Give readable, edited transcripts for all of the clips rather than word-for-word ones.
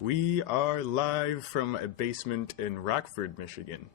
We are live from a basement in Rockford, Michigan.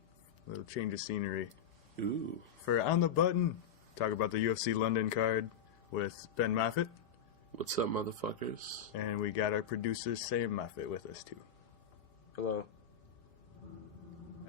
A little change of scenery. Ooh. For On the Button, talk about the UFC London card with Ben Moffitt. What's up, motherfuckers? And we got our producer, Sam Moffitt, with us, too. Hello.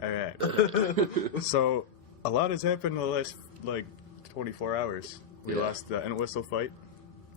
Alright. So, a lot has happened in the last, 24 hours. We lost the Entwistle fight.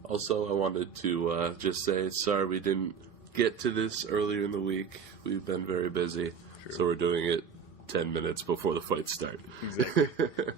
Also, I wanted to just say, sorry we didn't get to this earlier in the week. We've been very busy. True. So we're doing it 10 minutes before the fight starts. Exactly.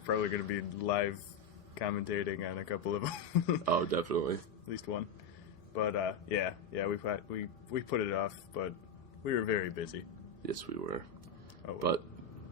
Probably going to be live commentating on a couple of them. Oh, definitely. At least one. But, we put it off, but we were very busy. Yes, we were. Oh, well. But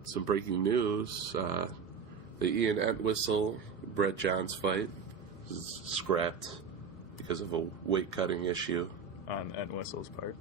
some breaking news. The Ian Entwistle, Brett Johns fight is scrapped because of a weight-cutting issue. On Entwistle's part.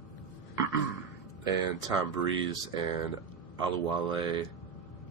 And Tom Breeze and Aluwale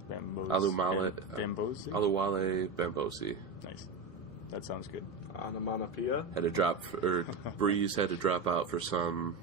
Bambosi. Nice. That sounds good. Onomatopoeia? Breeze had to drop out for some...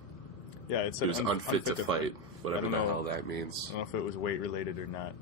Yeah, it's he was unfit to fight. Whatever the hell that means. I don't know if it was weight-related or not.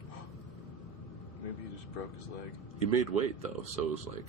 Maybe he just broke his leg. He made weight, though, so it was like...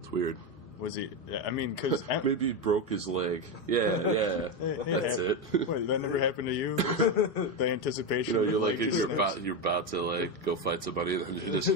It's weird. Was he... I mean, because... Maybe he broke his leg. Yeah. That's it. Wait, that never happened to you? The anticipation. You're like, you're about to, go fight somebody, and then you just,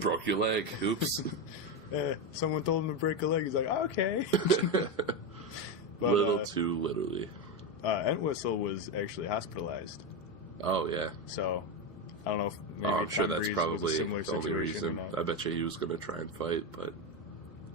broke your leg. Oops. Someone told him to break a leg. He's like, okay. But, little too literally. Entwistle was actually hospitalized. Oh, yeah. So... I don't know if maybe I'm sure that's Breeze probably was a similar the only reason. or not. I bet you he was going to try and fight, but...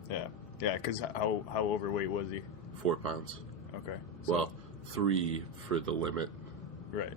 Yeah, because how overweight was he? 4 pounds. Okay. So. Well, 3 for the limit. Right.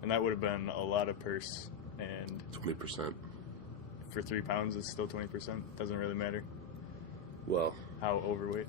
And that would have been a lot of purse, and... 20%. For 3 pounds, it's still 20%. Doesn't really matter. Well... How overweight.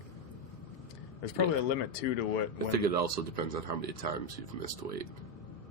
There's probably a limit, too, to what... I think it also depends on how many times you've missed weight.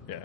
Yeah.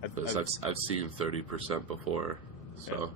Because I've seen 30% before, so...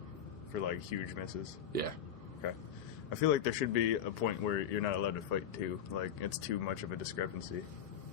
Yeah, for, huge misses. Yeah. Okay. I feel like there should be a point where you're not allowed to fight, too. It's too much of a discrepancy.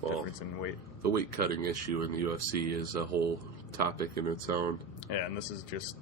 Difference in weight. The weight cutting issue in the UFC is a whole topic in its own. Yeah, and this is just...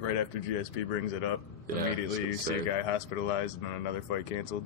right after GSP brings it up, yeah, immediately you see a guy hospitalized and then another fight canceled.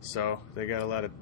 So, they got a lot of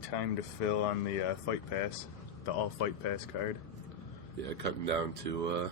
time to fill on the Fight Pass. The All-Fight Pass card. Yeah, cutting down to,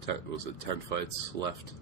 10 fights left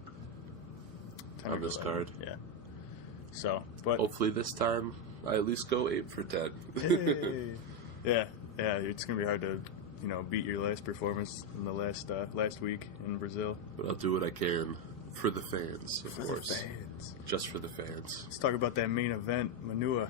on this card. Yeah. So, but... Hopefully this time, I at least go 8 for 10. Hey. Yeah, it's going to be hard to, beat your last performance in the last week in Brazil. But I'll do what I can for the fans, of course. The fans. Just for the fans. Let's talk about that main event, Manua.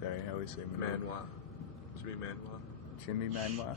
Sorry, I always say Manua. Manua. Should be Manua. Jimmy Manua.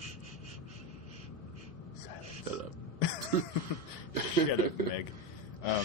Silence. Shut up. Shut up, Meg.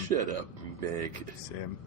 Shut up, Meg. Sam.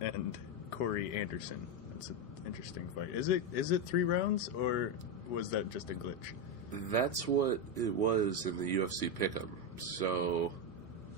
And Corey Anderson. That's an interesting fight. Is it 3 rounds, or was that just a glitch? That's what it was in the UFC Pick'em. So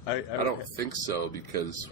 I don't think so, because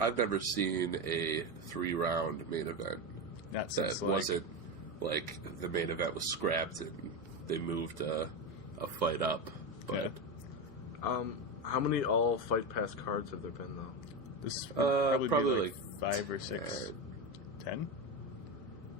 I've never seen a 3-round main event. Not since that wasn't the main event was scrapped and they moved a fight up. But how many all Fight Pass cards have there been, though? This probably be 5 or 6. 10?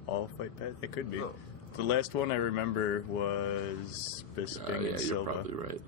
All Fight Pass? It could be. Oh. The last one I remember was Bisping and Silva. You're probably right.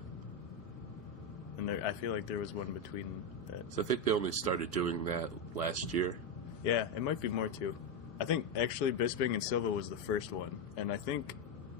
And I feel like there was one between that. So I think they only started doing that last year. Yeah, it might be more too. I think actually Bisping and Silva was the first one. And I think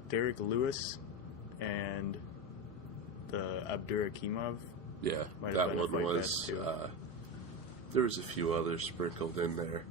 Derek Lewis and the Abdurakhimov. Yeah, that one was... there was a few others sprinkled in there,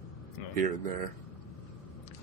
here and there.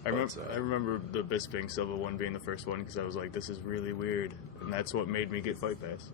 I remember the Bisping Silva one being the first one because I was like, this is really weird. And that's what made me get Fight Pass.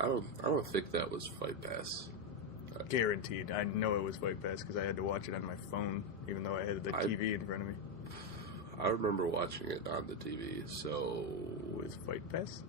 I don't think that was Fight Pass. Guaranteed. I know it was Fight Pass because I had to watch it on my phone, even though I had the TV in front of me. I remember watching it on the TV, so... With Fight Pass?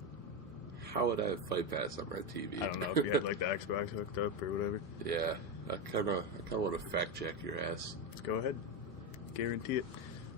How would I have Fight Pass on my TV? I don't know if you had the Xbox hooked up or whatever. Yeah. I kind of want to fact check your ass. Let's go ahead. Guarantee it.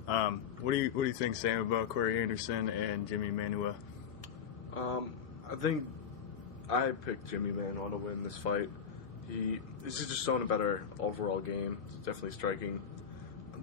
What do you think, Sam, about Corey Anderson and Jimmy Manuwa? I think I picked Jimmy Manuwa to win this fight. He's just shown a better overall game. It's definitely striking.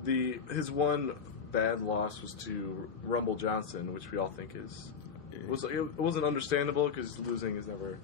His one bad loss was to Rumble Johnson, which we all think it wasn't understandable because losing is never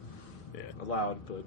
allowed. But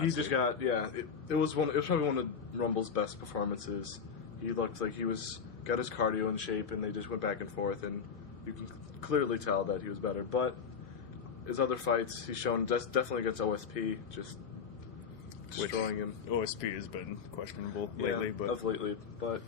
he just got it was probably one of Rumble's best performances. He looked like he got his cardio in shape, and they just went back and forth, and you can clearly tell that he was better. But his other fights, he's shown definitely against OSP, just destroying him. OSP has been questionable lately, but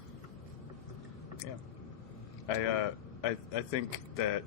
yeah, I think that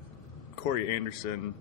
Corey Anderson,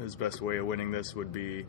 his best way of winning this would be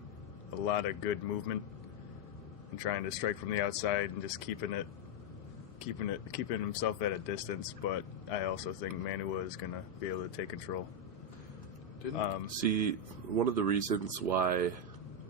a lot of good movement and trying to strike from the outside and just keeping himself at a distance. But I also think Manuwa is going to be able to take control. See, one of the reasons why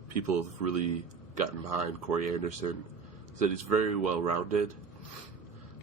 people have really gotten behind Corey Anderson is that he's very well-rounded,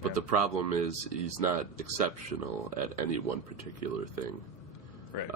but the problem is he's not exceptional at any one particular thing. Right.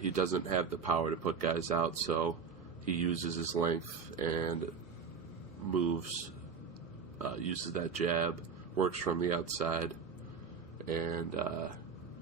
He doesn't have the power to put guys out, so he uses his length and moves, uses that jab, works from the outside, and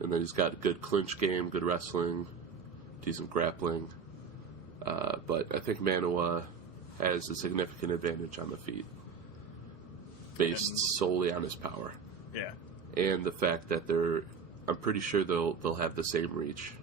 then he's got good clinch game, good wrestling, decent grappling. But I think Manuwa has a significant advantage on the feet, based solely on his power. Yeah. And the fact that I'm pretty sure they'll have the same reach.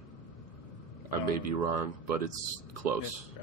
I may be wrong, but it's close. Yeah,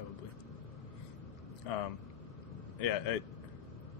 probably.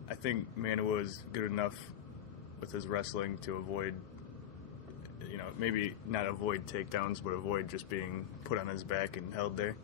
I think Manuwa is good enough with his wrestling to avoid, maybe not avoid takedowns, but avoid just being put on his back and held there.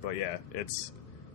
But yeah, it's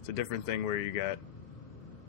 a different thing where you got,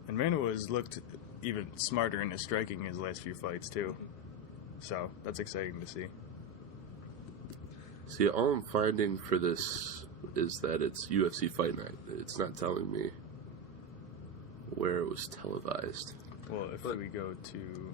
and Manuwa has looked even smarter in his striking in his last few fights too. So that's exciting to see. See, all I'm finding for this is that it's UFC Fight Night. It's not telling me where it was televised. Well, if we go to,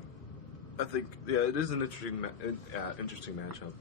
I think it is an interesting matchup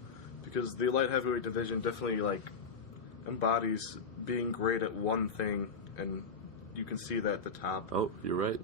because the light heavyweight division definitely embodies being great at one thing, and you can see that at the top. Oh, you're right.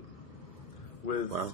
Wow.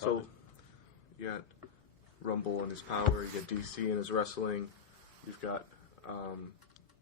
So you got Rumble and his power. You got DC and his wrestling. You've got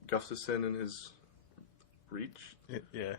Gustafsson and his reach.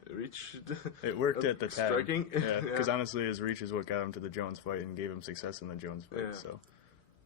Reach. It worked at the time. Striking. Because honestly, his reach is what got him to the Jones fight and gave him success in the Jones fight. Yeah. So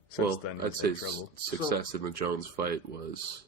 since then, I'd say trouble. Success in the Jones fight was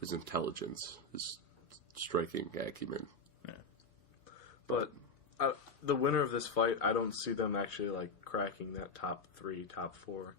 his intelligence, his striking acumen. Yeah. But the winner of this fight, I don't see them actually cracking that top 3, top 4.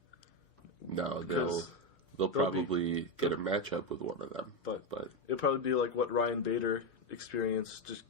No, they'll probably get a matchup with one of them. But it'll probably be like what Ryan Bader experienced, just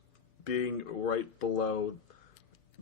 being right below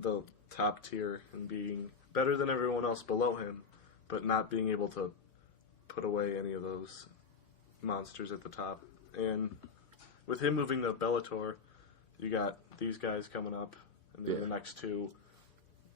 the top tier and being better than everyone else below him, but not being able to put away any of those monsters at the top. And with him moving to Bellator, you got these guys coming up, and then the next two,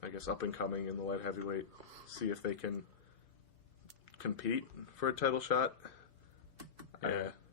I guess, up and coming in the light heavyweight, see if they can compete for a title shot.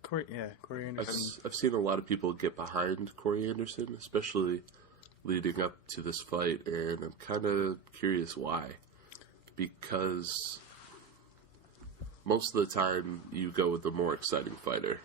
Corey Anderson. I've seen a lot of people get behind Corey Anderson, especially leading up to this fight, and I'm kind of curious why. Because most of the time you go with the more exciting fighter.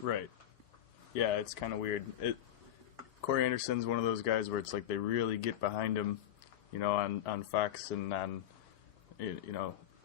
Right. Yeah, it's kind of weird. Corey Anderson's one of those guys where it's like they really get behind him, on Fox and on,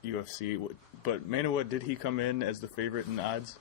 UFC. But Manuwa, did he come in as the favorite in odds?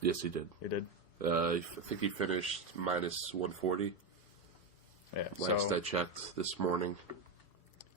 Yes, he did. He did? I think he finished minus 140. Yeah. Last I checked this morning.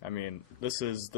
I mean, this is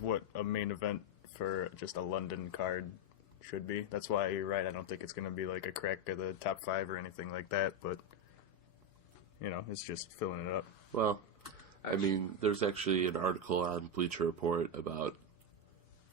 what a main event for just a London card should be. That's why you're right. I don't think it's going to be like a crack to the top 5 or anything like that, but it's just filling it up. Well, I mean, there's actually an article on Bleacher Report about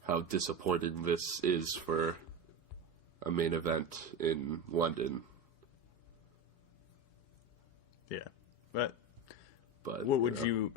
how disappointing this is for a main event in London. Yeah. But what would you?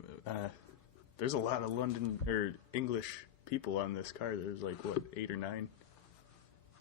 There's a lot of London or English people on this card. There's like 8 or 9.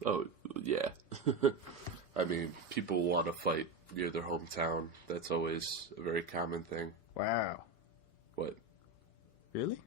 Oh yeah. I mean, people want to fight near their hometown. That's always a very common thing. Wow. What? Really?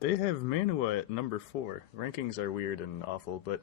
They have Manua at number 4. Rankings are weird and awful, but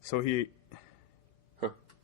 so he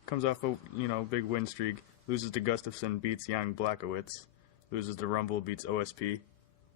comes off a big win streak, loses to Gustafsson, beats Jan Blachowicz, loses to Rumble, beats OSP,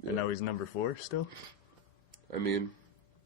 and now he's number 4 still. I mean,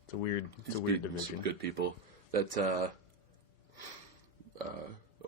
it's a weird division. Some good people. That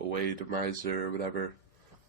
away to Miser or whatever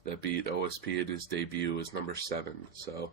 that beat OSP in his debut was number 7. So.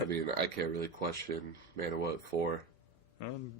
I mean, I can't really question Manua at 4.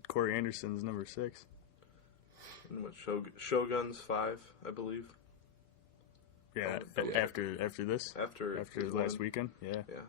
Corey Anderson's number 6. And what, Shogun's 5, I believe. Yeah, after this? After last weekend? Yeah. Yeah.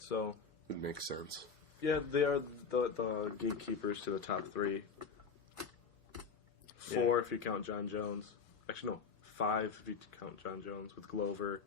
So... It makes sense. Yeah, they are the gatekeepers to the top 3. 4 if you count John Jones. Actually, no. 5 if you count John Jones with Glover.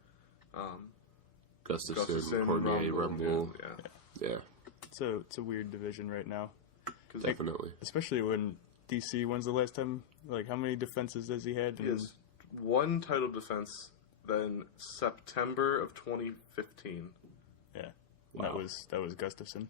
Gustafsson, Cormier, Rumble. Yeah. It's a weird division right now. Definitely. Especially when DC, when's the last time, how many defenses has he had? He has 1 title defense, then September of 2015. Yeah. Wow. That was Gustafsson.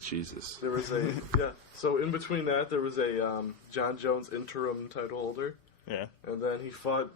Jesus. There was so in between that, there was a John Jones interim title holder. Yeah. And then he fought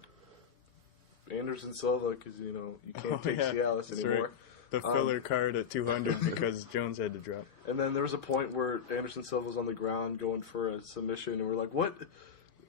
Anderson Silva because, you can't take Cialis anymore. Right. The filler card at 200 because Jones had to drop. And then there was a point where Anderson Silva was on the ground going for a submission, and we're like, what?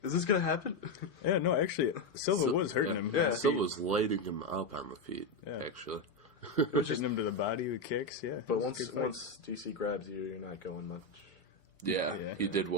Is this going to happen? Yeah, no, actually, Silva was hurting him. Yeah. Silva was lighting him up on the feet, actually. It was hitting him to the body with kicks, yeah. But once DC grabs you, you're not going much. Yeah, he did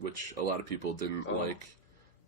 which a lot of people didn't like.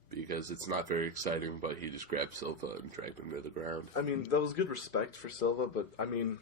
Because it's not very exciting, but he just grabbed Silva and dragged him to the ground. I mean, that was good respect for Silva, but I mean,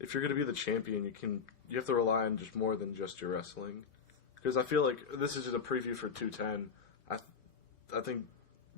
if you're going to be the champion, you have to rely on just more than just your wrestling. Because I feel like this is just a preview for 210. I think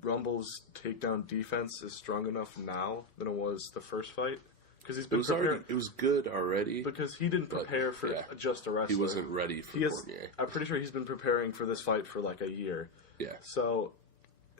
Rumble's takedown defense is strong enough now than it was the first fight. Because he's been prepared. It was good already. Because he didn't prepare for just a wrestler. He wasn't ready for Cormier. I'm pretty sure he's been preparing for this fight for like a year. Yeah. So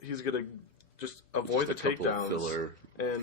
he's gonna just avoid the takedowns filler and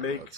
make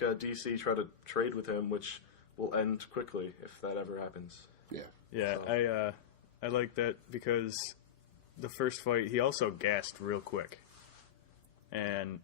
DC try to trade with him, which will end quickly if that ever happens. Yeah. Yeah, so. I like that because the first fight he also gassed real quick, and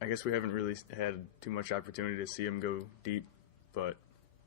I guess we haven't really had too much opportunity to see him go deep. But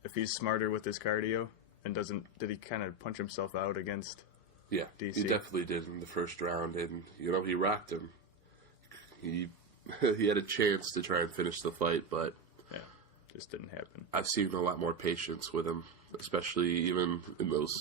if he's smarter with his cardio and did he kind of punch himself out against? Yeah, DC. He definitely did in the first round, and he rocked him. He had a chance to try and finish the fight, but just didn't happen. I've seen a lot more patience with him, especially even in those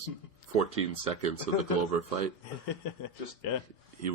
14 seconds of the Glover fight. He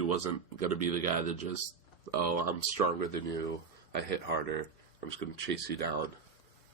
wasn't going to be the guy that just, I'm stronger than you, I hit harder, I'm just going to chase you down.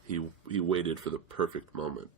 He waited for the perfect moment.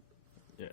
Yeah.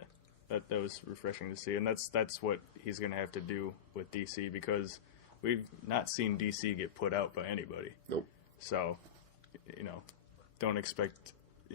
That was refreshing to see, and that's what he's going to have to do with DC because we've not seen DC get put out by anybody. Nope. So, you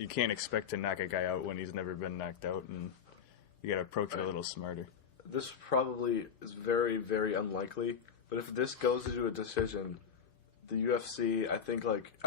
can't expect to knock a guy out when he's never been knocked out, and you got to approach it a little smarter. This probably is very, very unlikely, but if this goes into a decision, the UFC, I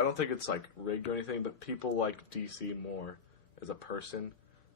don't think it's rigged or anything, but people like DC more as a person.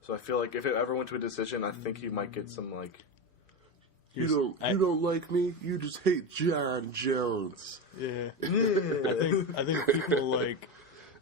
So I feel like if it ever went to a decision, I think he might get some You don't like me. You just hate John Jones. Yeah. I think people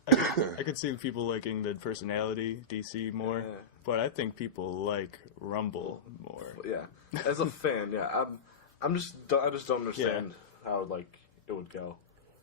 I could see people liking the personality DC more, but I think people like Rumble more. Yeah. As a fan, I just don't understand how it would go.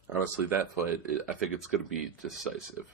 Honestly, that fight, I think it's going to be decisive.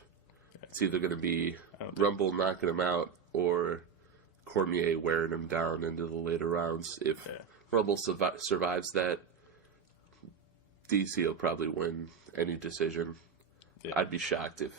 It's either going to be Rumble knocking him out or Cormier wearing him down into the later rounds. If Rumble survives that, DC will probably win any decision. Yeah. I'd be shocked if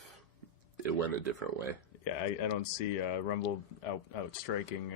it went a different way. Yeah, I don't see Rumble out striking,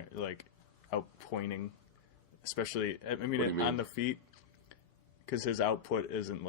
out pointing, especially, on the feet, because his output isn't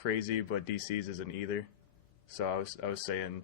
crazy, but DC's isn't either. So I was saying,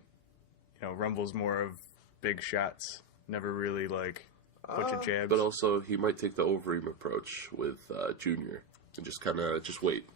Rumble's more of big shots, never really like a bunch of jabs. But also, he might take the Overeem approach with Junior and just kind of wait.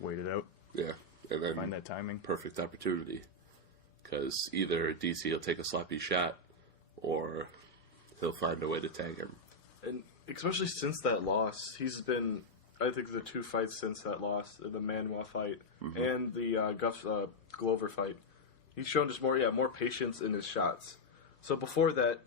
Wait it out. Yeah, and then Find that timing. Perfect opportunity. Because either DC will take a sloppy shot, or he'll find a way to tag him. And especially since that loss, he's been, I think, the 2 fights since that loss, the Manuel fight and the Glover fight, he's shown just more patience in his shots. So before that,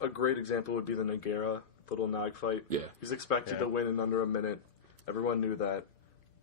a great example would be the Nogueira Little Nog fight. Yeah. He's expected to win in under a minute. Everyone knew that.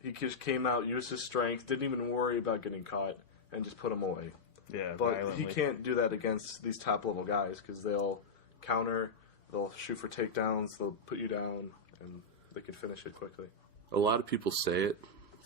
He just came out, used his strength, didn't even worry about getting caught, and just put him away. Yeah, but violently. he can't do that against these top-level guys because they'll counter, they'll shoot for takedowns, they'll put you down, and they can finish it quickly. A lot of people say it,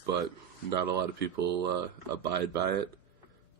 but not a lot of people abide by it.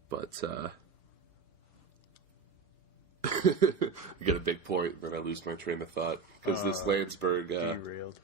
But I get a big point, then I lose my train of thought. Because this Landsberg derailed.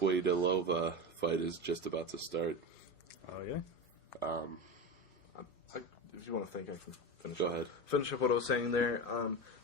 Puedelova fight is just about to start. Oh, yeah? If you want to think, I can finish. Go ahead. Finish up what I was saying there.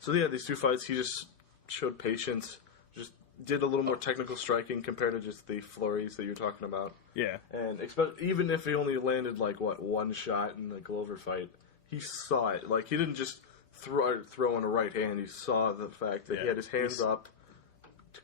So yeah, these 2 fights, he just showed patience, just did a little more technical striking compared to just the flurries that you're talking about. Yeah. And even if he only landed like one shot in the Glover fight, he saw it. Like he didn't just throw on a right hand. He saw the fact that he had his hands up,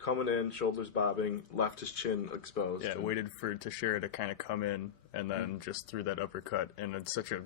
coming in, shoulders bobbing, left his chin exposed. Yeah, waited for Teixeira to kind of come in and then just threw that uppercut in such a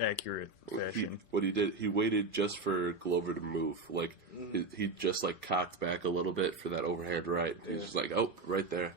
accurate fashion. What he did, he waited just for Glover to move. Like he just like cocked back a little bit for that overhand right. He's just like, oh, right there.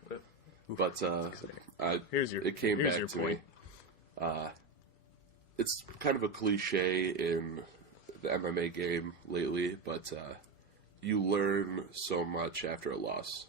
But it came back to me. It's kind of a cliche in the MMA game lately, but you learn so much after a loss.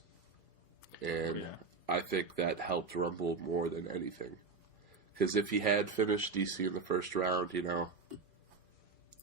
And I think that helped Rumble more than anything. Because if he had finished DC in the first round,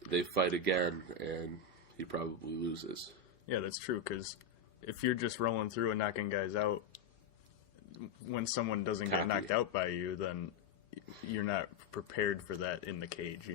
they fight again, and he probably loses. Yeah, that's true, because if you're just rolling through and knocking guys out, when someone doesn't get knocked out by you, then you're not prepared for that in the cage,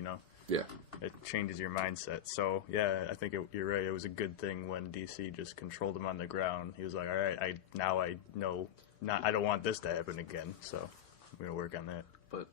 Yeah. It changes your mindset. So, yeah, I think you're right. It was a good thing when DC just controlled him on the ground. He was like, all right, I know I don't want this to happen again, so I'm going to work on that. But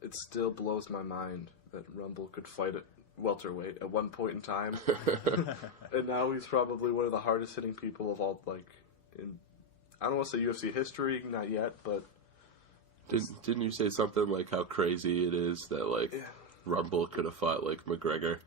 it still blows my mind that Rumble could fight at welterweight at one point in time. And now he's probably one of the hardest hitting people of all, I don't want to say UFC history, not yet, but... Didn't you say something like how crazy it is that, Rumble could have fought, McGregor?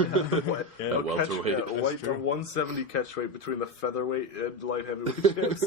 At welterweight. A 170 catch weight between the featherweight and light heavyweight champs.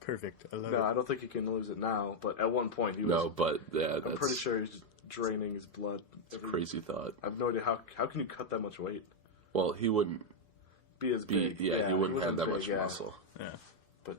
Perfect. I love it. No, I don't think he can lose it now, but at one point he was... No, but, I'm pretty sure he's just draining his blood. It's a crazy thought. I have no idea how can you cut that much weight? Well, he wouldn't be as big. Yeah, he wouldn't have that much muscle. Yeah. But,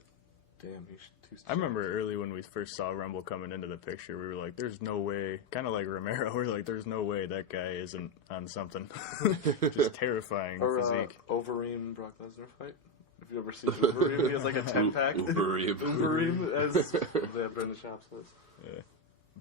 damn, he's too strong. I remember early when we first saw Rumble coming into the picture, we were like, there's no way, kind of like Romero, we were like, there's no way that guy isn't on something. Just terrifying physique. Overeem Brock Lesnar fight? If you ever seen Overeem, he has like a 10-pack. Overeem, as they have Brendan Schaub's list. Yeah.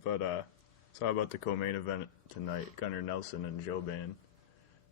But, so how about the co-main event tonight? Gunnar Nelson and Joban.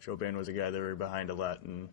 Joban was a guy that we were behind a lot, and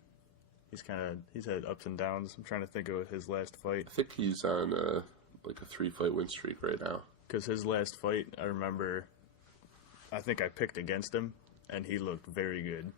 he's had ups and downs. I'm trying to think of his last fight. I think he's on a 3-fight win streak right now. Because his last fight, I think I picked against him, and he looked very good.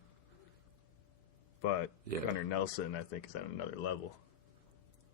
But Gunnar Nelson, I think, is at another level.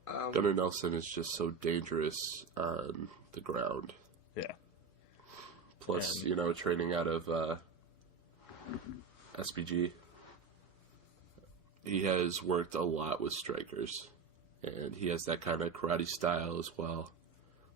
Gunnar Nelson is just so dangerous on the ground. Yeah. Plus, training out of SBG, he has worked a lot with strikers, and he has that kind of karate style as well.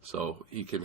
So he can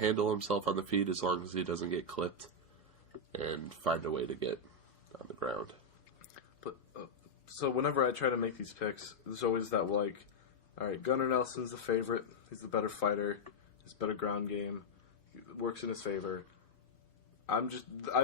handle himself on the feet as long as he doesn't get clipped, and find a way to get on the ground. But so whenever I try to make these picks, there's always that all right, Gunnar Nelson's the favorite. He's the better fighter. He's better ground game. Works in his favor. I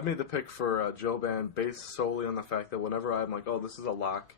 made the pick for Joban based solely on the fact that whenever I'm like, oh, this is a lock,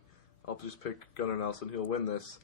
I'll just pick Gunnar Nelson. He'll win this.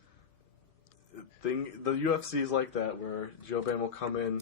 The UFC is like that, where Joban will come in,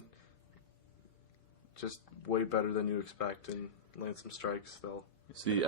just way better than you expect and land some strikes. They'll. See,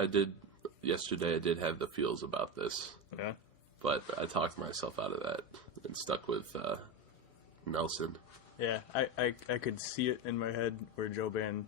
yesterday I did have the feels about this. Yeah. But I talked myself out of that and stuck with Nelson. Yeah, I could see it in my head where Joban,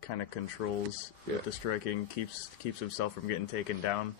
kind of controls with the striking, keeps himself from getting taken down.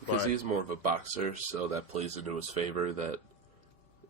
Because he's more of a boxer, so that plays into his favor, that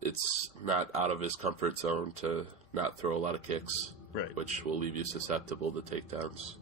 it's not out of his comfort zone to not throw a lot of kicks, right? Which will leave you susceptible to takedowns.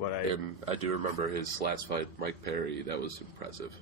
And I do remember his last fight, Mike Perry. That was impressive.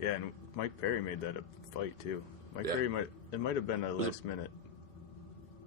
Yeah, and Mike Perry made that a fight too. Perry might have been a last minute.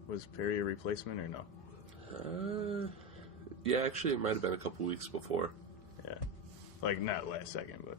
Was Perry a replacement or no? Yeah, actually, it might have been a couple weeks before. Yeah, like not last second, but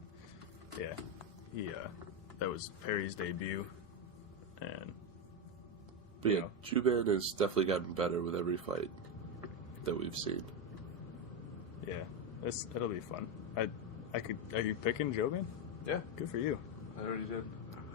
yeah, that was Perry's debut, and but yeah, Joban has definitely gotten better with every fight that we've seen. Yeah, it'll be fun. Are you picking Joban? Yeah, good for you. I already did.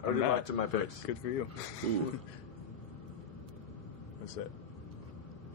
I already locked in my picks. Good for you. Ooh. What's that?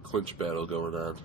Clinch battle going on.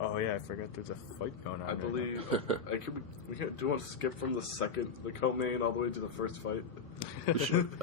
Oh yeah, I forgot there's a fight going on. I believe. Do you want to skip from the co-main, all the way to the first fight?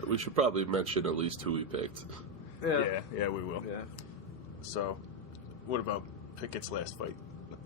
We should probably mention at least who we picked. Yeah, we will. Yeah. So, what about Pickett's last fight?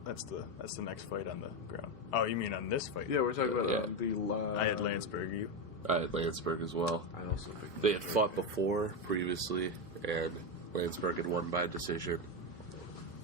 That's the next fight on the ground. Oh, you mean on this fight? Yeah, we're talking about the. I had Landsberg. You? I had Landsberg as well. I also picked. They had fought before previously, and Landsberg had won by decision.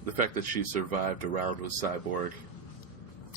The fact that she survived a round with Cyborg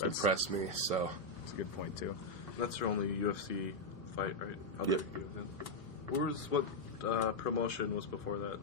impressed me. So it's a good point too. That's her only UFC fight, right? Yep. What promotion was before that?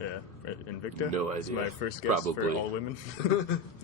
Yeah, Invicta. No idea. It's my first guess Probably. for all women.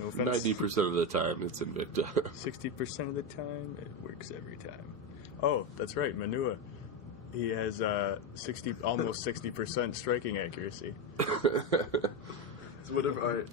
No offense. 90% of the time, it's Invicta. 60% of the time, it works every time. Oh, that's right, Manua. He has almost 60% striking accuracy. So whatever.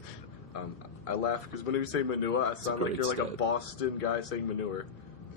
I laugh because whenever you say manure, I sound like you're like a Boston guy saying manure.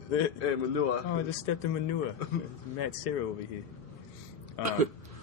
Hey, manure. Oh, I just stepped in manure. Matt Serra over here.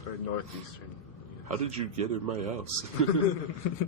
Very northeastern. How did you get in my house?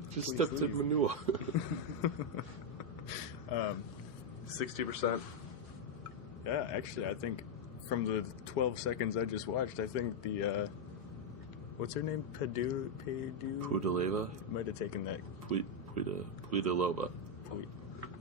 Just stepped in manure. 60%. Yeah, actually, I think from the 12 seconds I just watched, I think the what's her name? Pudileva might have taken that. Pudilova.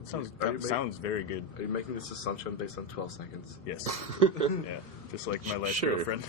Sounds very good. Are you making this assumption based on 12 seconds? Yes. Yeah, just like my last girlfriend.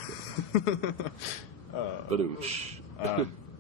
Badoosh.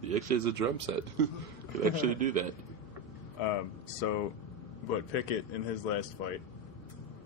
He actually has a drum set. Could actually do that. So, Pickett in his last fight,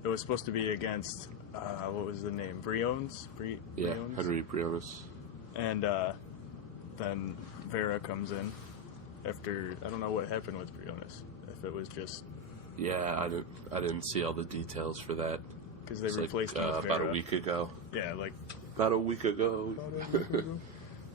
it was supposed to be against what was the name? Briones? Yeah, Briones? Henry Briones. And then Vera comes in after, I don't know what happened with Briones. If it was just... Yeah, I didn't see all the details for that. Because they replaced him with Vera. About a week ago. Yeah, like... About a week ago.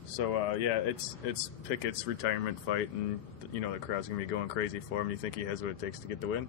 So, it's Pickett's retirement fight, and, the crowd's going to be going crazy for him. You think he has what it takes to get the win?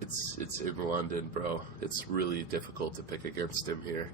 It's in London, bro. It's really difficult to pick against him here.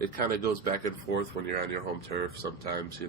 It kind of goes back and forth when you're on your home turf. Sometimes,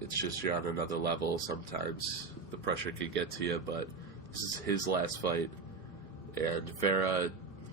it's just you're on another level. Sometimes the pressure can get to you, but this is his last fight. And Vera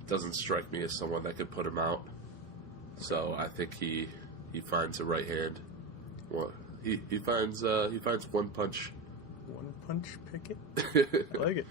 doesn't strike me as someone that could put him out. So I think he finds a right hand. Well, he finds one punch. One punch Pickett? I like it.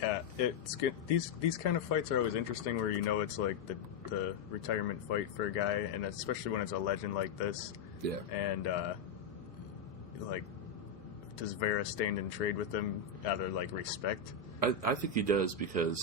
Yeah, it's good. These kind of fights are always interesting where it's like the retirement fight for a guy, and especially when it's a legend like this. Yeah. And does Vera stand in trade with him out of respect? I think he does, because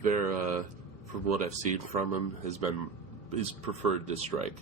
Vera, from what I've seen from him, has been his preferred to strike.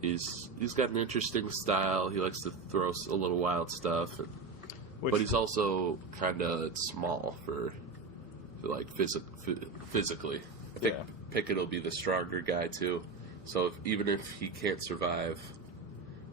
He's got an interesting style. He likes to throw a little wild stuff, but he's also kind of small for physically. I think Pickett will be the stronger guy too. So even if he can't survive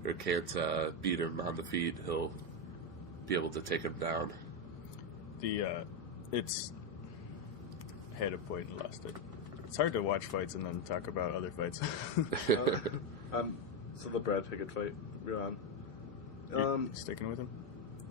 or can't beat him on the feet, he'll be able to take him down. I had a point and lost it. It's hard to watch fights and then talk about other fights. So the Brad Pickett fight, we're on. You sticking with him?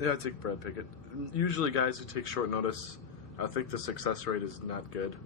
Yeah, I take Brad Pickett. Usually guys who take short notice, I think the success rate is not good.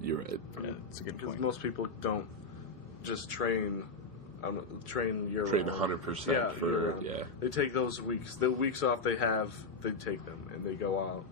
You're right. Yeah, that's a good Because point. most people don't just train year Train round. 100% Yeah, for, year-round. yeah. They take those weeks. The weeks off they have, they take them, and they go out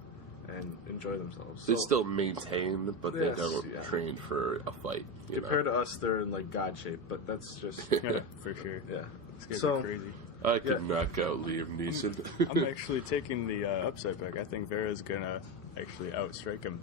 and enjoy themselves. They So, still maintain, but Yes, they don't yeah. train for a fight. You compared know? to us, they're in like God shape, but that's just, Yeah, for sure. yeah. It's gonna So- be crazy. I could knock out Liam Neeson. I'm actually taking the upside pick. I think Vera's gonna actually outstrike him.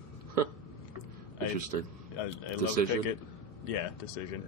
Interesting. I love Decision? Pickett. Yeah, decision.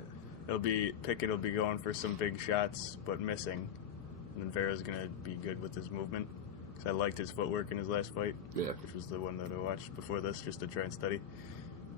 Pickett will be going for some big shots, but missing. And then Vera's gonna be good with his movement. Because I liked his footwork in his last fight, Yeah. which was the one that I watched before this, just to try and study.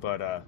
But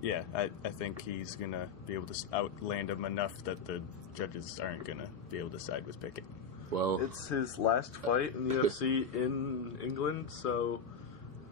yeah, I think he's gonna be able to outland him enough that the judges aren't gonna be able to side with Pickett. Well, It's his last fight in the UFC in England, so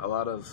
a lot of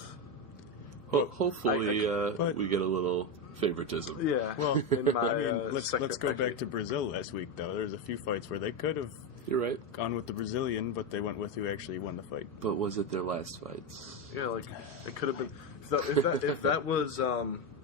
hopefully but- we get a little favoritism. yeah. Well, in my, I mean, let's second go back bracket. to Brazil last week though. There's a few fights where they could have You're right. gone with the Brazilian, but they went with who actually won the fight. But was it their last fights? Yeah, like it could have been if that was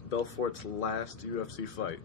Belfort's last UFC fight.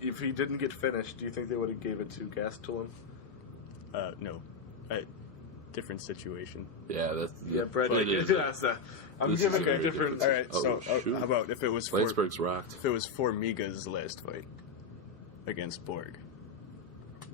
If he didn't get finished, do you think they would have gave it to Gastelum? No, different situation. Yeah, that's Brad it Pickett. is. Yes, I'm This giving is a very different. All right, Oh, so shoot. how about if it was Landsberg's rocked. if it was Formiga's last fight against Borg?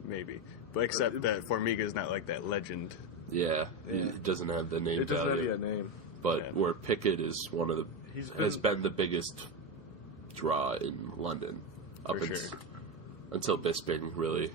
Maybe, but except that Formiga's not like that legend. Yeah, Yeah. it doesn't have the name It doesn't have value. a name. But Yeah. where Pickett is one of the has been the biggest draw in London up For sure. until Bisping really.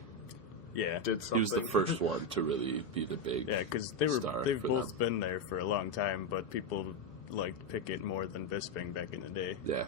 Yeah, Did He something. was the first one to really be the big. yeah, because star they've for both them. been there for a long time, but people liked Pickett more than Bisping back in the day Yeah.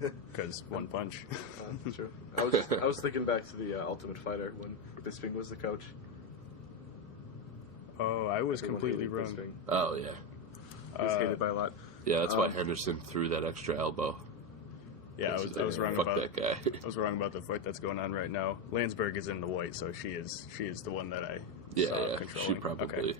because one punch. That's true. I was thinking back to the Ultimate Fighter when Bisping was the coach. Oh, I was Everyone completely hated wrong. Bisping. Oh yeah. He was hated by a lot. Yeah, that's why Henderson threw that extra elbow. Yeah, I was wrong Fuck about that guy. I was wrong about the fight that's going on right now. Landsberg is in the white, so she is the one that I Yeah, saw yeah. controlling. She probably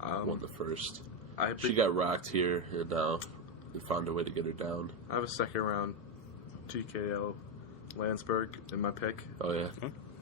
Um, won the first. I She picked- got rocked here, and now they found a way to get her down. I have a second round TKO Landsberg in my pick, Oh yeah,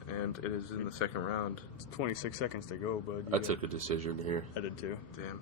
and it is in the second round. It's 26 seconds to go, bud. I took a decision here. I did too. Damn.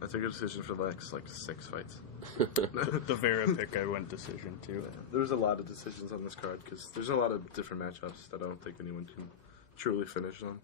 I took a decision for the next, 6 fights. The Vera pick, I went decision too. There's a lot of decisions on this card because there's a lot of different matchups that I don't think anyone can truly finish on.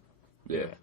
Yeah.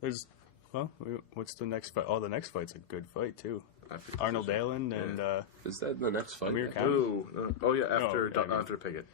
What's the next fight? Oh, the next fight's a good fight too. I picked Arnold decision. Allen and Is that the next fight? Amir Khan? Ooh, no. Oh yeah, after No, I mean- after Pickett.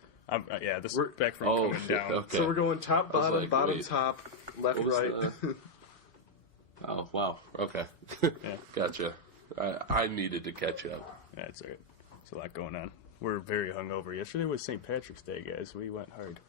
yeah, this We're- is back from Oh coming shit. down. Okay. So we're going top, I was bottom, like, bottom, wait. top, left, What was right. Oh wow. Okay. Yeah. Gotcha. I needed to catch up. Yeah, it's alright. There's a lot going on. We're very hungover. Yesterday was St. Patrick's Day, guys. We went hard.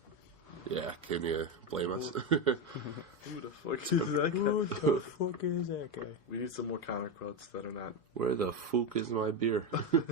Yeah. Can you blame us? Who the fuck is that guy? Who the fuck is that guy? We need some more Connor quotes that are not. Where the fuck is my beer?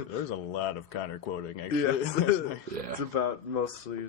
There's a lot of Connor quoting, actually. Yes. Yeah. It's about mostly.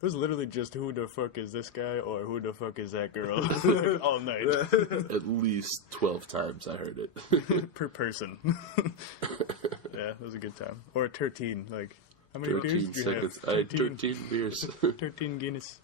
It was literally just who the fuck is this guy or who the fuck is that girl like, all night At least 12 times I heard it. per person. Yeah, it was a good time. Or 13, like how many 13 beers do you have? seconds. I had 13 beers. 13 Guinness.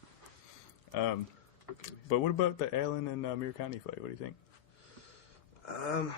But what about the Allen and Amir Khan fight? What do you think? I'm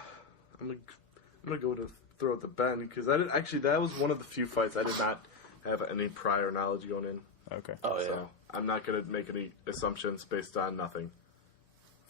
gonna go to throw at the bend because that was one of the few fights I did not have any prior knowledge going in. Okay, Oh yeah. So I'm not gonna make any assumptions based on nothing.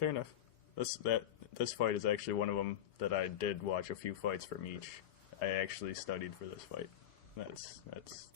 fair enough. This fight is actually one of them that I did watch a few fights from each. I actually studied for this fight. That's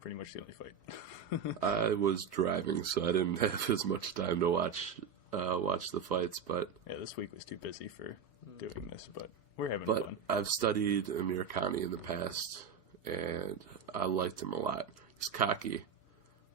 pretty much the only fight. I was driving, so I didn't have as much time to watch the fights, but Yeah, this week was too busy for doing this, but we're having But fun. I've studied Amir Khan in the past, and I liked him a lot. He's cocky,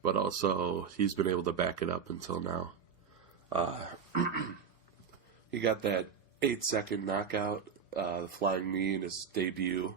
but also he's been able to back it up until now. He got that 8-second knockout, the flying knee in his debut,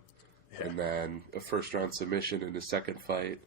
and then a first-round submission in his second fight.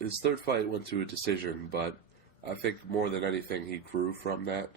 his third fight went to a decision, but I think more than anything he grew from that,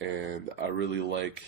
and I really like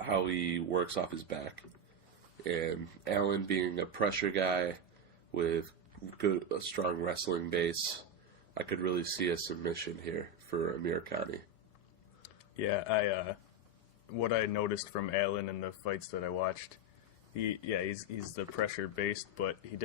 how he works off his back. And Allen being a pressure guy with a strong wrestling base, I could really see a submission here for Amir Khani. Yeah, what I noticed from Allen in the fights that I watched, he's the pressure based, but he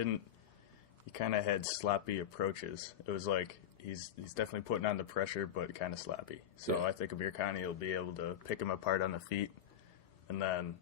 kind of had sloppy approaches. It was like he's definitely putting on the pressure, but kind of sloppy. So I think Amir Khani will be able to pick him apart on the feet, and then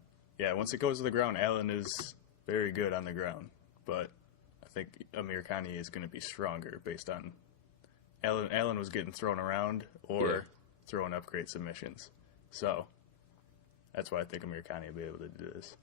once it goes to the ground, Allen is very good on the ground, but I think Amir Khani is going to be stronger based on Allen was getting thrown around or throwing up great submissions. So that's why I think Amir Khani will be able to do this.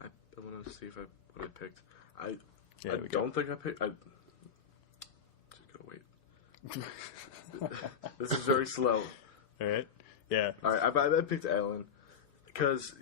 I want to see what I picked. I don't think I picked. Just gotta wait. This is very slow. All right. Yeah. All right. I picked Allen because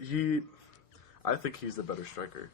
I think he's the better striker,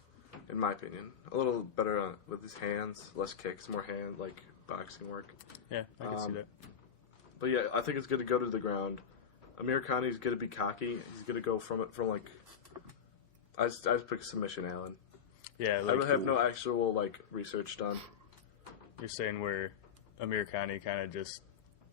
in my opinion. A little better with his hands, less kicks, more hand like boxing work. Yeah, I can see that. But yeah, I think it's going to go to the ground. Amir Khani is going to be cocky. He's going to go from like. I just picked submission, Allen. Yeah, I have no actual research done. You're saying where Amir Khani kind of just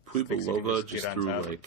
Puibolova just threw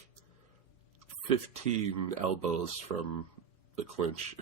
15 elbows from the clinch.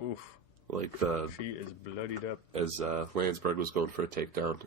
Oof. She is bloodied up. As Landsberg was going for a takedown.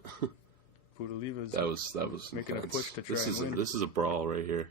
Puiboleva's that was making intense. a push to try and win. This is a brawl right here.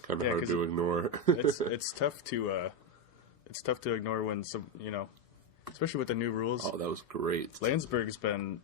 Kind of hard to ignore. it's tough to ignore when especially with the new rules. Oh, that was great. Landsberg's been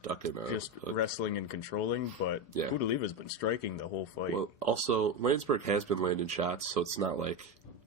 just wrestling and controlling, but Puiboleva's been striking the whole fight. Well, also Landsberg has been landing shots, so it's not like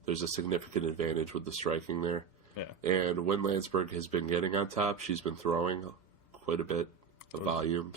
there's a significant advantage with the striking there. Yeah. And when Landsberg has been getting on top, she's been throwing quite a bit of volume.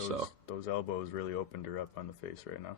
Those elbows really opened her up on the face right now.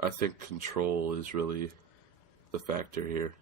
I think control is really the factor here.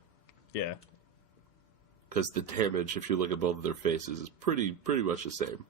Yeah. Because the damage, if you look at both of their faces, is pretty much the same.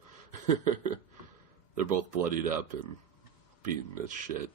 They're both bloodied up and beaten as shit.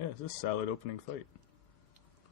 Yeah, it's a solid opening fight.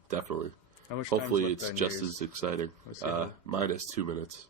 Definitely. How much Hopefully it's just as exciting. Minus 2 minutes.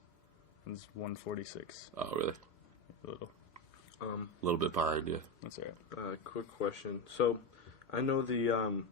It's 1:46. Oh, really? A little. A little bit behind you. That's all right. Quick question. So, I know the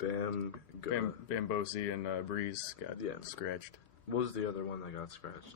Bambosi and Breeze got scratched. What was the other one that got scratched?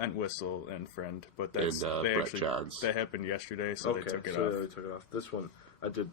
Entwistle and Friend, but Brett Johns. That happened yesterday, so they took it off. They took it off. This one I did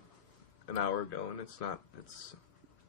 an hour ago, and it's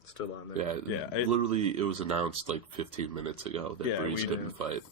still on there. Yeah. Literally, it was announced 15 minutes ago that Breeze couldn't fight.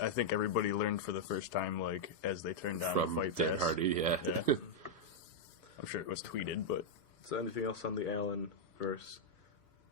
I think everybody learned for the first time, as they turned down from the fight Dan pass. Hardy. Yeah. I'm sure it was tweeted, but. So anything else on the Allen verse?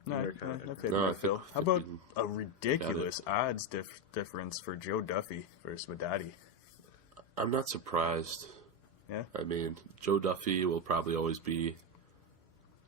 No, I feel. How about a ridiculous odds difference for Joe Duffy versus Madadi? I'm not surprised. Yeah. I mean, Joe Duffy will probably always be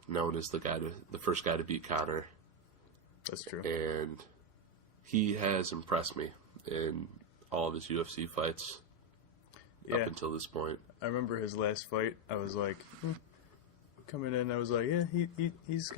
known as the first guy to beat Conor. That's true. And he has impressed me in all of his UFC fights up until this point. I remember his last fight. I was like, coming in, I was like, he's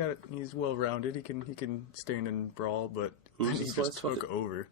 well rounded. He can stand and brawl, but he just took over.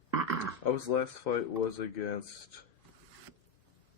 His last fight was against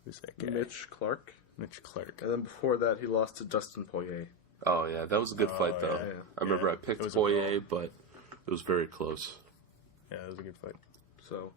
who's that guy? Mitch Clark. And then before that, he lost to Dustin Poirier. Oh yeah, that was a good fight though. Yeah. I remember I picked Poirier, but it was very close. Yeah, it was a good fight. So,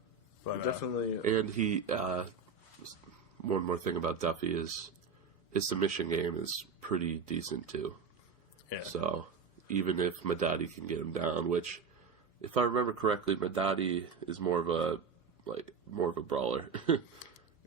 but, definitely. And he, one more thing about Duffy is his submission game is pretty decent too. Yeah. So even if Madadi can get him down, which, if I remember correctly, Madadi is more of a brawler.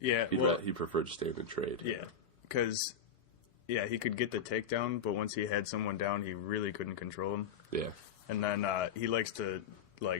Yeah. He preferred to stand and trade. Yeah, because. Yeah, he could get the takedown, but once he had someone down, he really couldn't control him. Yeah. And then he likes to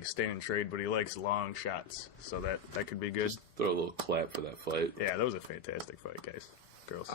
stand and trade, but he likes long shots, so that could be good. Just throw a little clap for that fight. Yeah, that was a fantastic fight, guys. Girls.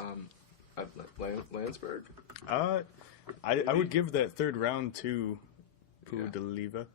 Landsberg? I would give that third round to Puiboleva.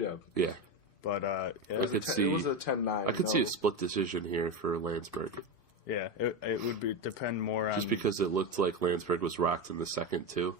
Yeah. Yeah. But yeah, It was a 10-9. I could see a split decision here for Landsberg. yeah, it would depend more on Just because it looked like Landsberg was rocked in the second, too.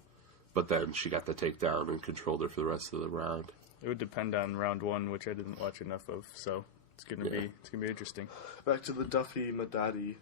But then she got the takedown and controlled her for the rest of the round. It would depend on round 1, which I didn't watch enough of, so it's gonna be interesting. Back to the Duffy Madadi.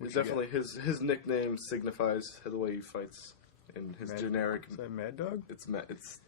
It's definitely his nickname signifies the way he fights, and his generic. Is that Mad Dog? It's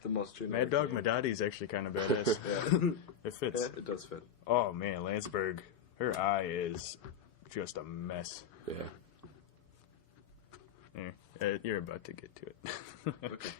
the most generic. Mad Dog Madadi is actually kind of badass. Yeah. It fits. Yeah, it does fit. Oh man, Landsberg, her eye is just a mess. Yeah. You're about to get to it. Okay.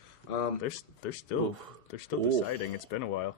They're still deciding. It's been a while.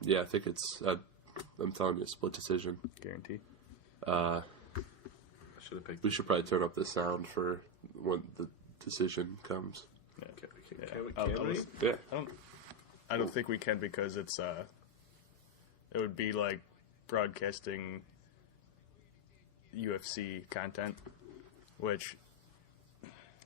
Yeah, I think it's. I'm telling you, a split decision. Guarantee. I should have picked. We should probably turn up the sound for when the decision comes. Yeah. Can we? Yeah. I don't think we can because it's it would be like broadcasting UFC content, which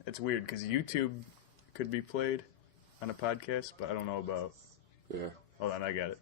it's weird because YouTube could be played on a podcast, but I don't know about. Yeah. Hold on, I got it.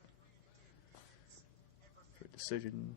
For decision,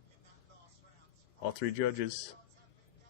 all 3 judges,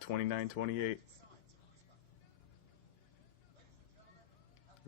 29-28.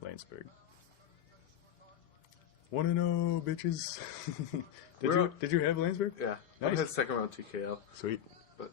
Landsberg. 1-0, bitches. Did you have Landsberg? Yeah. Nice. I had second round TKO. Sweet. But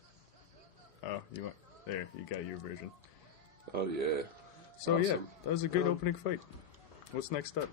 Oh, you went there. You got your version. Oh, yeah. So yeah, Awesome. that was a good opening fight. What's next up?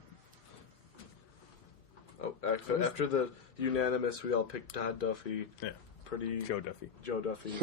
after the unanimous, we all picked Todd Duffy. Yeah, Pretty Joe Duffy. Joe Duffy.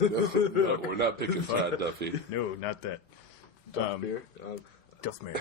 No, we're not picking Todd Duffy. No, not that. Duff beer. Duffman.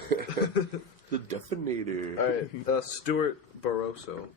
The Definator. All right, Stuart Barroso.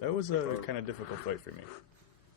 That was a kind of difficult fight for me.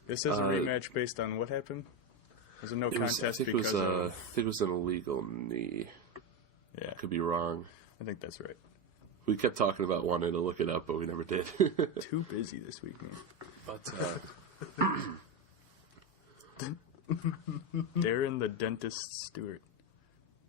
This is a rematch based on what happened. It was a no contest I think it was an illegal knee. Yeah, Could be wrong. I think that's right. We kept talking about wanting to look it up, but we never did. Too busy this week, man. But Darren the Dentist Stewart.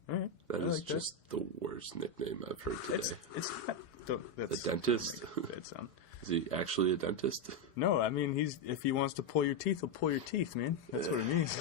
All right, that I is like just the worst nickname I've heard today. It's not. That's The dentist? Bad sound. Is he actually a dentist? No, I mean if he wants to pull your teeth, he'll pull your teeth, man. That's what it means.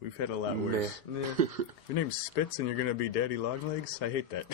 We've had a lot worse. Yeah. Your name's Spitz and you're gonna be Daddy Longlegs? I hate that.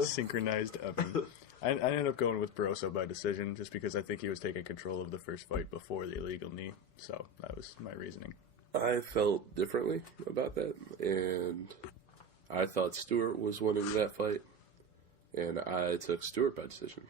Synchronized oven. I ended up going with Barroso by decision just because I think he was taking control of the first fight before the illegal knee. So that was my reasoning. I felt differently about that, and I thought Stewart was winning that fight, and I took Stewart by decision.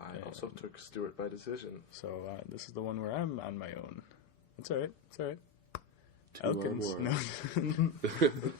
I also took Stewart by decision. So this is the one where I'm on my own. It's all right. It's all right. 2 on Elkins. 1. No.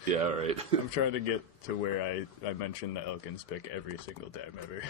Yeah, all right. I'm trying to get to where I mention the Elkins pick every single time ever.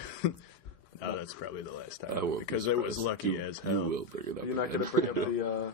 Now that's probably the last time because it was lucky as hell. You will bring it up. You're not again. going to bring up the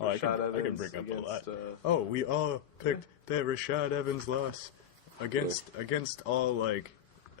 I Rashad can bring Evans up a lot. against, We all picked that Rashad Evans loss against all, like,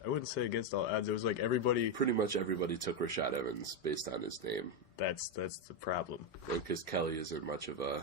I wouldn't say against all odds. It was like everybody. Pretty much everybody took Rashad Evans based on his name. That's the problem. Because Kelly isn't much of an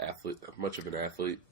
athlete.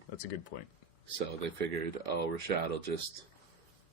That's a good point. So they figured, Rashad will just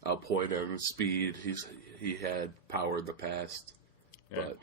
outpoint him, speed. He had power in the past, but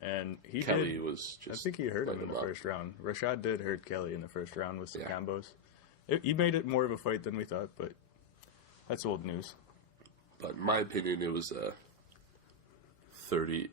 and Kelly was just. I think he hurt him in the first round. Rashad did hurt Kelly in the first round with some combos. He made it more of a fight than we thought, but that's old news. But in my opinion, it was 30-27.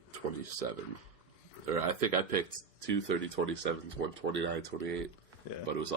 Or I think I picked 2 30-27s, one 29-28. Yeah. But it was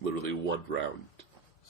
literally one round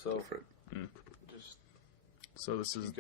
different. So this is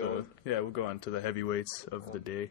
we'll go on to the heavyweights of the day,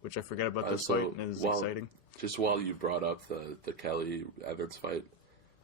which I forgot about this So fight, and it is exciting. Just while you brought up the Kelly Evans fight,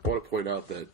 I want to point out that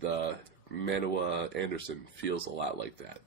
the Manuwa Anderson feels a lot like that.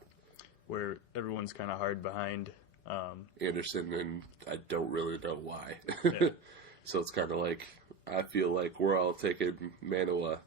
Where everyone's kind of hard behind Anderson, and I don't really know why. Yeah. So it's kind of like, I feel like we're all taking Manuwa,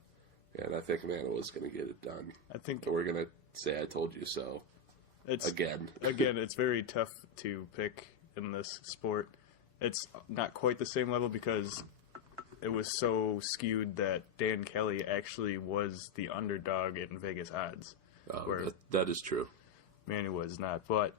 and I think Manuwa's going to get it done. I think we're going to say I told you so again. It's very tough to pick in this sport. It's not quite the same level because it was so skewed that Dan Kelly actually was the underdog in Vegas odds. Where that is true. Manny was not. But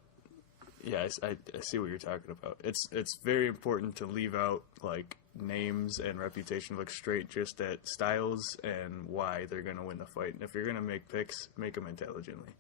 yeah, I see what you're talking about. It's very important to leave out like names and reputation, look straight just at styles and why they're going to win the fight. And if you're going to make picks, make them intelligently.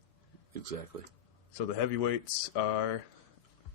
Exactly. So the heavyweights are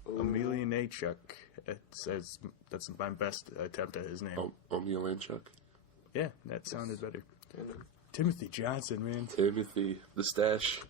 Emelianchuk. That's my best attempt at his name. Emelianchuk? Yeah, that sounded better. Timothy Johnson, man. Timothy the Stash.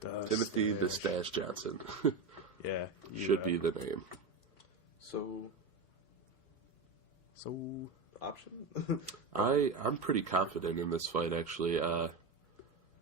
The Stash Johnson. Yeah. Should be the name. So option? I'm pretty confident in this fight, actually.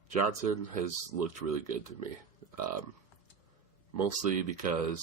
Johnson has looked really good to me. Mostly because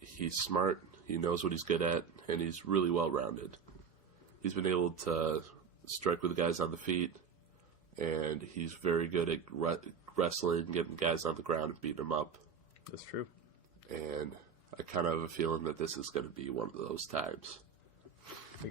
he's smart, he knows what he's good at, and he's really well-rounded. He's been able to strike with guys on the feet, and he's very good at wrestling, getting guys on the ground and beating them up. That's true. And I kind of have a feeling that this is going to be one of those times.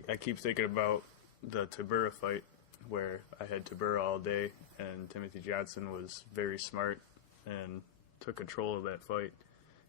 I keep thinking about the Tibura fight, where I had Tibura all day, and Timothy Johnson was very smart and took control of that fight.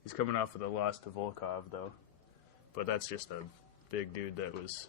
He's coming off with a loss to Volkov, though. But that's just a big dude that was,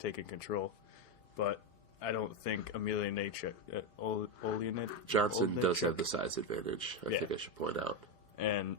taking control. But I don't think Emelianchuk, Johnson does have the size advantage, I think I should point out. And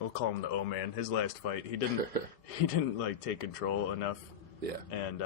we'll call him the O-Man. His last fight, he didn't like take control enough. Yeah. And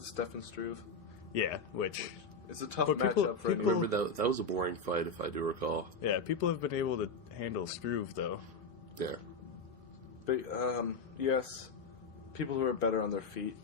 Stefan Struve. Yeah, which it's a tough people, matchup for anyone. Remember that was a boring fight, if I do recall. Yeah, people have been able to handle Struve though. Yeah. But yes, people who are better on their feet,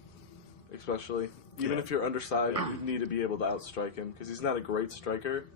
especially. Even if you're undersized, you need to be able to outstrike him because he's not a great striker.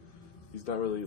He's not really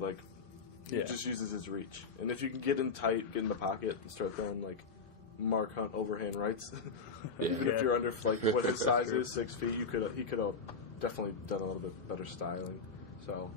he just uses his reach. And if you can get in tight, get in the pocket, and start throwing Mark Hunt overhand rights, even if you're under what his size is, 6 feet, he could have definitely done a little bit better styling. So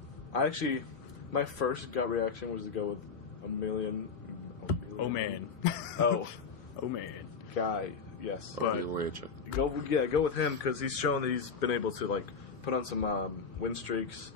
my first gut reaction was to go with Oh man. Oh man. Guy, yes. But Go with him because he's shown that he's been able to put on some win streaks.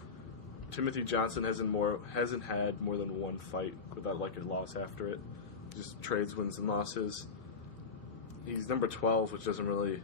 Timothy Johnson hasn't had more than one fight without a loss after it. Just trades wins and losses. He's number 12, which doesn't really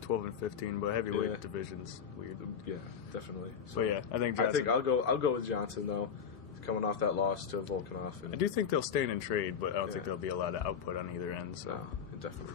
12 and 15, but heavyweight division's weird. Yeah, definitely. So yeah, I think I'll go with Johnson though. He's coming off that loss to Volkanov. I do think they'll stand and trade, but I don't think there'll be a lot of output on either end. So definitely.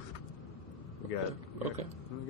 We got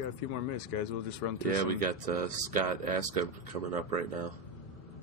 a few more minutes, guys. We'll just run through. Yeah, we got Scott Askham coming up right now.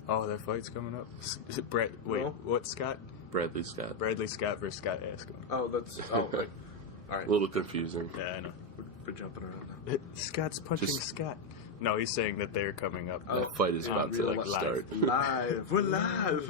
Oh, that fight's coming up. Is it Brett? Wait, what Scott? Bradley Scott. Bradley Scott versus Scott Askham. Oh, that's right. All right. A little confusing. Yeah, I know. We're jumping around. Scott's punching Scott. No, he's saying that they're coming up. That fight is about to start. Live. We're live.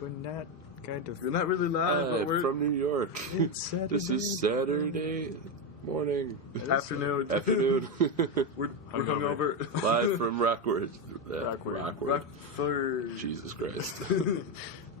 We're not kind of. We're not really live, but we're from New York. It's Saturday. This is Saturday morning. Afternoon. We're hungover. Live from Rockford. Rockford. Jesus Christ.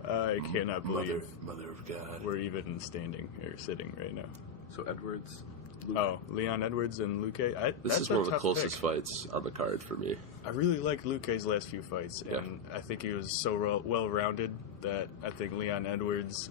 I cannot believe Mother of God. we're even standing or sitting right now. So Edwards. Luke. Leon Edwards and Luque. This is one of the closest fights on the card for me. I really liked Luque's last few fights, and I think he was so well-rounded that I think Leon Edwards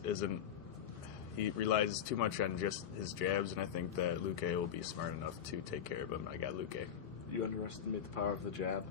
he relies too much on just his jabs, and I think that Luque will be smart enough to take care of him. I got Luque. You underestimate the power of the jab.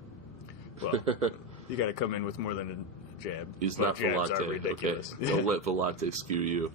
Well, you got to come in with more than a jab. He's not Vellante, okay? Don't let Vellante skew you.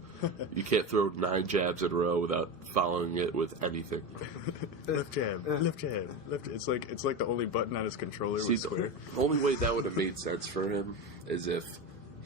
You can't throw 9 jabs in a row without following it with anything. Left jab, left jab, left. It's like the only button on his controller was square. The only way that would have made sense for him is if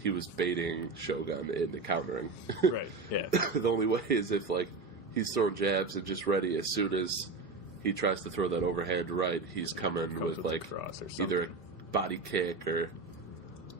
he was baiting Shogun into countering. Right. Yeah. The only way is if he's throwing jabs and just ready as soon as he tries to throw that overhand right, he's coming with cross or either a body kick or.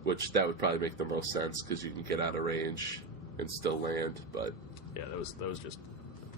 Which that would probably make the most sense because you can get out of range and still land. But yeah, that was just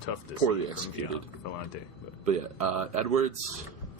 tough to poorly executed. Vellante. But yeah, Edwards,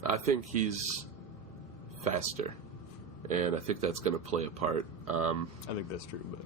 I think he's faster, and I think that's going to play a part. I think that's true, but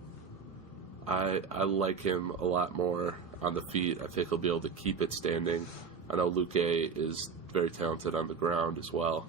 I like him a lot more on the feet. I think he'll be able to keep it standing I know Luque is very talented on the ground as well,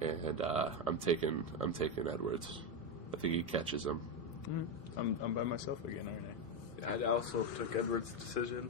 and I'm taking Edwards. I think he catches him. I'm by myself again, aren't I? I also took Edwards' decision.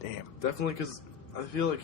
Damn. Definitely because I feel like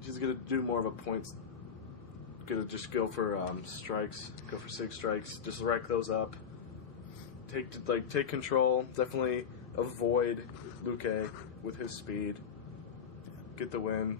he's going to do more of a points. Going to just go for strikes, go for 6 strikes, just rack those up. Take control. Definitely avoid Luque with his speed. Get the win.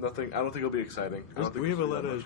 Nothing. I don't think it'll be exciting. We have a lot of.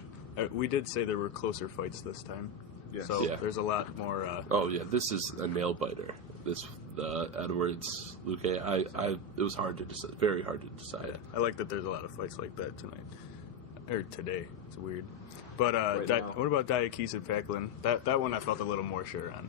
We did say there were closer fights this time. Yes. So there's a lot more. Oh yeah, this is a nail biter. The Edwards Luque. It was hard to decide. Very hard to decide. I like that there's a lot of fights like that tonight or today. It's weird. But what about Diakese and Packlin? That one I felt a little more sure on.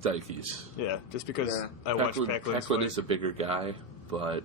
Diakese. Yeah, just because I watched Packlin's Packlin fight. is a bigger guy, but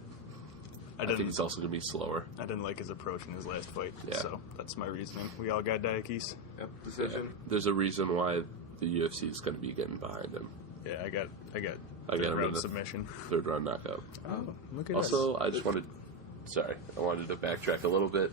I think he's also going to be slower. I didn't like his approach in his last fight, Yeah. so that's my reasoning. We all got Diakese. Yep, decision. Yeah. There's a reason why the UFC is going to be getting behind him. Yeah, I got I got him in the submission. 3rd round knockout. Oh, look at Also, us. I wanted to backtrack a little bit.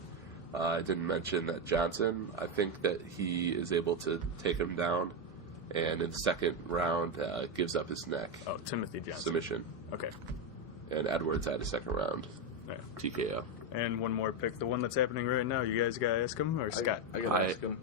I didn't mention that Johnson, I think that he is able to take him down, and in the 2nd round, gives up his neck. Oh, Timothy Johnson. Submission. Okay. And Edwards had a 2nd round Right. TKO. And one more pick, the one that's happening right now. You guys got to ask him or Scott? I gotta ask him.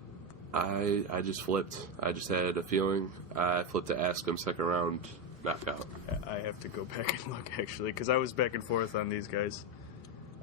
I just flipped. I just had a feeling. I flipped to ask him 2nd round knockout. I have to go back and look, actually, because I was back and forth on these guys.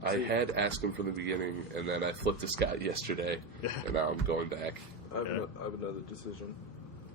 I had asked him from the beginning, and then I flipped to Scott yesterday, and now I'm going back. I have another decision.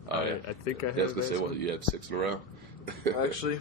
I think I have. I was going to say, what, you have 6 in a row? Actually,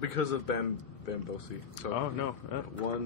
because of Bambosi. So Oh, no.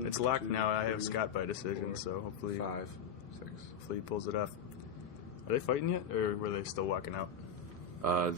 It's locked 2, now. I have 3, Scott by decision, 4, so hopefully 5, 6. he pulls it off. Are they fighting yet, or were they still walking out? I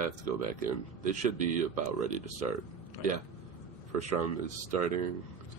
have to go back in. They should be about ready to start. Right. Yeah. First round is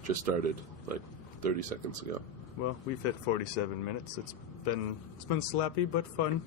just started, like 30 seconds ago. Well, we've hit 47 minutes. It's been sloppy but fun.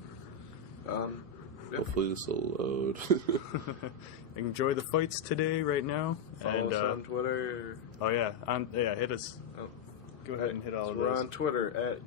Hopefully this will load. Enjoy the fights today, right now. Follow us on Twitter. Oh yeah, hit us. Oh. Go ahead and hit all of We're those. on Twitter at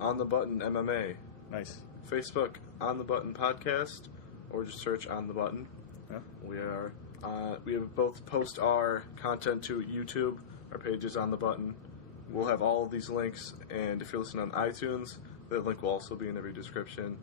On The Button MMA. Nice. Facebook On The Button Podcast, or just search On The Button. Yeah. We have both post our content to YouTube. Our page is On The Button. We'll have all of these links, and if you're listening on iTunes, that link will also be in every description.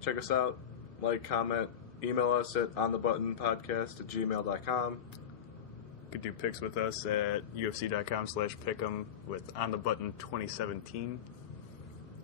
Check us out, like, comment, email us at onthebuttonpodcast@gmail.com. You could do picks with us at ufc.com/pick'em with On The Button 2017.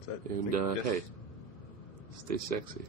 Is that And Yes. hey, stay sexy.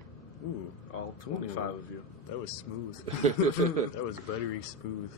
Ooh, All 25 of you. that was smooth. That was buttery smooth.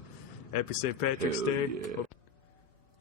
Happy St. Patrick's Hell Day. yeah.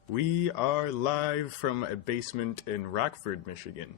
We are live from a basement in Rockford, Michigan.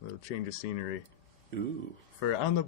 A little change of scenery. Ooh. For On The